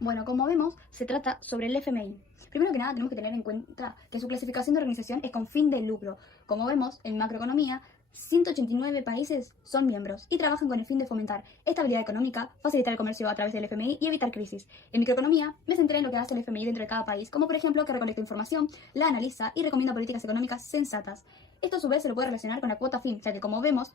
Bueno, como vemos, se trata sobre el FMI. Primero que nada, tenemos que tener en cuenta que su clasificación de organización es con fin de lucro. Como vemos, en macroeconomía, 189 países son miembros y trabajan con el fin de fomentar estabilidad económica, facilitar el comercio a través del FMI y evitar crisis. En microeconomía, me centré en lo que hace el FMI dentro de cada país, como por ejemplo que recolecta información, la analiza y recomienda políticas económicas sensatas. Esto a su vez se lo puede relacionar con la cuota FIM, ya que como vemos,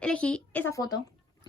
elegí esa foto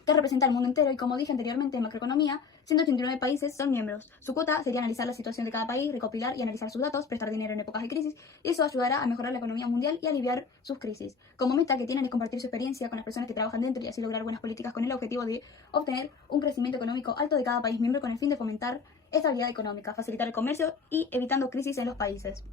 que representa al mundo entero y como dije anteriormente en macroeconomía, 189 países son miembros. Su cuota sería analizar la situación de cada país, recopilar y analizar sus datos, prestar dinero en épocas de crisis y eso ayudará a mejorar la economía mundial y aliviar sus crisis. Como meta que tienen es compartir su experiencia con las personas que trabajan dentro y así lograr buenas políticas con el objetivo de obtener un crecimiento económico alto de cada país miembro con el fin de fomentar estabilidad económica, facilitar el comercio y evitando crisis en los países.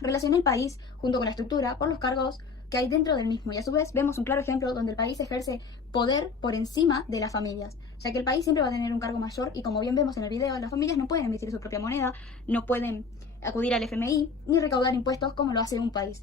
Relacioné el país junto con la estructura por los cargos que hay dentro del mismo y a su vez vemos un claro ejemplo donde el país ejerce poder por encima de las familias, ya que el país siempre va a tener un cargo mayor y como bien vemos en el video, las familias no pueden emitir su propia moneda, no pueden acudir al FMI ni recaudar impuestos como lo hace un país.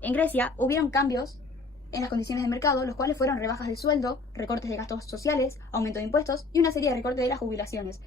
En Grecia hubieron cambios en las condiciones de mercado, los cuales fueron rebajas de sueldo, recortes de gastos sociales, aumento de impuestos y una serie de recortes de las jubilaciones.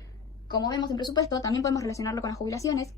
Como vemos en presupuesto, también podemos relacionarlo con las jubilaciones,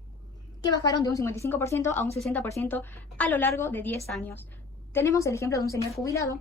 que bajaron de un 55% a un 60% a lo largo de 10 años. Tenemos el ejemplo de un señor jubilado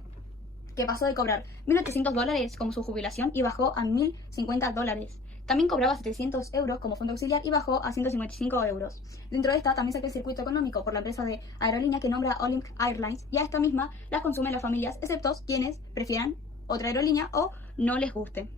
que pasó de cobrar $1.800 como su jubilación y bajó a $1.050. También cobraba 700 euros como fondo auxiliar y bajó a 155 euros. Dentro de esta también saqué el circuito económico por la empresa de aerolínea que nombra Olympic Airlines y a esta misma las consumen las familias, excepto quienes prefieran otra aerolínea o no les guste.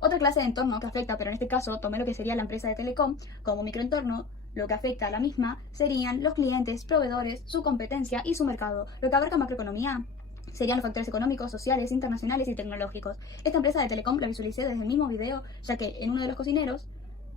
Otra clase de entorno que afecta, pero en este caso tomé lo que sería la empresa de telecom como microentorno. Lo que afecta a la misma serían los clientes, proveedores, su competencia y su mercado. Lo que abarca macroeconomía serían los factores económicos, sociales, internacionales y tecnológicos. Esta empresa de telecom la visualicé desde el mismo video, ya que en uno de los cocineros,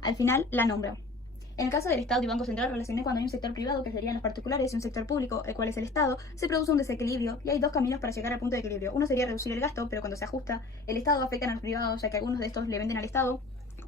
al final la nombro. En el caso del Estado y Banco Central relacioné cuando hay un sector privado, que serían los particulares, y un sector público, el cual es el Estado, se produce un desequilibrio y hay dos caminos para llegar al punto de equilibrio. Uno sería reducir el gasto, pero cuando se ajusta el Estado afectan a los privados, ya que algunos de estos le venden al Estado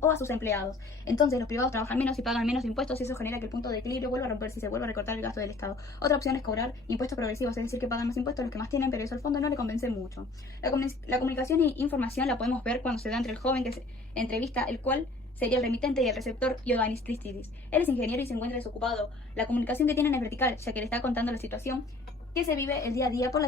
o a sus empleados. Entonces los privados trabajan menos y pagan menos impuestos y eso genera que el punto de equilibrio vuelva a romperse y se vuelva a recortar el gasto del Estado. Otra opción es cobrar impuestos progresivos, es decir, que pagan más impuestos los que más tienen, pero eso al fondo no le convence mucho. La comunicación y información la podemos ver cuando se da entre el joven que se entrevista, el cual sería el remitente y el receptor Ioannis Christidis. Él es ingeniero y se encuentra desocupado. La comunicación que tienen es vertical, ya que le está contando la situación que se vive el día a día por la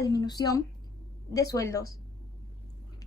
disminución de sueldos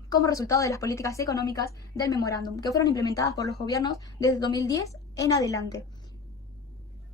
como resultado de las políticas económicas del memorándum, que fueron implementadas por los gobiernos desde 2010 en adelante.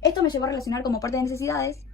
Esto me llevó a relacionar como parte de necesidades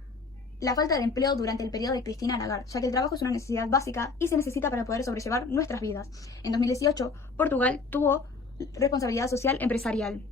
la falta de empleo durante el periodo de Cristina Lagarde, ya que el trabajo es una necesidad básica y se necesita para poder sobrellevar nuestras vidas. En 2018, Portugal tuvo responsabilidad social empresarial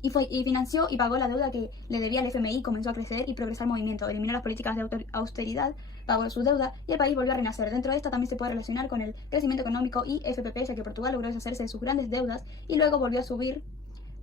y financió y pagó la deuda que le debía al FMI, comenzó a crecer y progresar el movimiento, eliminó las políticas de austeridad, pagó su deuda y el país volvió a renacer. Dentro de esta también se puede relacionar con el crecimiento económico y FPP, ya que Portugal logró deshacerse de sus grandes deudas y luego volvió a subir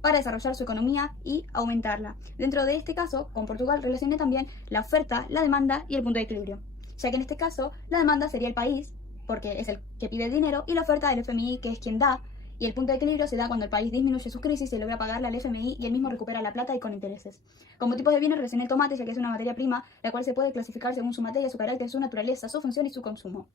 para desarrollar su economía y aumentarla. Dentro de este caso, con Portugal relacioné también la oferta, la demanda y el punto de equilibrio, ya que en este caso la demanda sería el país, porque es el que pide dinero, y la oferta del FMI, que es quien da. Y el punto de equilibrio se da cuando el país disminuye sus crisis y logra pagarle al FMI y él mismo recupera la plata y con intereses. Como tipo de bienes relacioné el tomate, ya que es una materia prima, la cual se puede clasificar según su materia, su carácter, su naturaleza, su función y su consumo.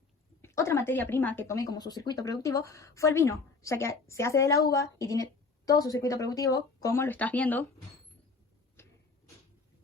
Otra materia prima que tomé como su circuito productivo fue el vino, ya que se hace de la uva y tiene todo su circuito productivo, como lo estás viendo.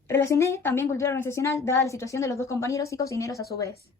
Relacioné también cultura organizacional, dada la situación de los dos compañeros y cocineros a su vez.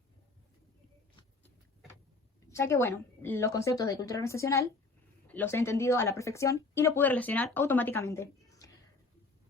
Ya que, bueno, los conceptos de cultura organizacional los he entendido a la perfección y lo pude relacionar automáticamente.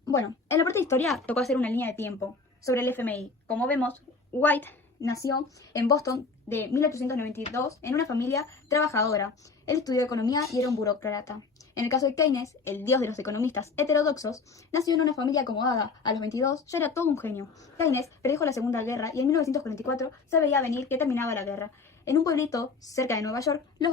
Bueno, en la parte de historia tocó hacer una línea de tiempo sobre el FMI. Como vemos, White nació en Boston de 1892 en una familia trabajadora. Él estudió economía y era un burócrata. En el caso de Keynes, el dios de los economistas heterodoxos, nació en una familia acomodada. A los 22 ya era todo un genio. Keynes predijo la Segunda Guerra y en 1944 se veía venir que terminaba la guerra. En un pueblito cerca de Nueva York, los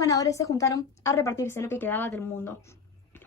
ganadores se juntaron a repartirse lo que quedaba del mundo.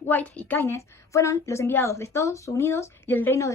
White y Keynes fueron los enviados de Estados Unidos y el Reino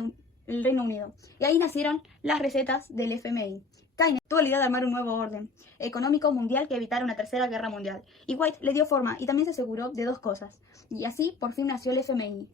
Unido. Y ahí nacieron las recetas del FMI. Keynes tuvo la idea de armar un nuevo orden económico mundial que evitara una tercera guerra mundial. Y White le dio forma y también se aseguró de dos cosas. Y así por fin nació el FMI.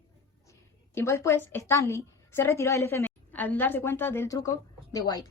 Tiempo después, Stanley se retiró del FMI al darse cuenta del truco de White.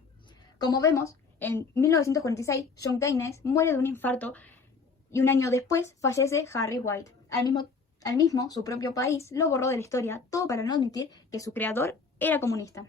Como vemos, en 1946, John Keynes muere de un infarto y un año después fallece Harry White. Al mismo Al mismo, su propio país lo borró de la historia, todo para no admitir que su creador era comunista.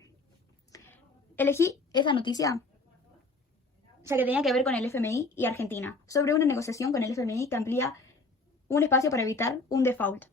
Elegí esa noticia ya que tenía que ver con el FMI y Argentina, sobre una negociación con el FMI que amplía un espacio para evitar un default.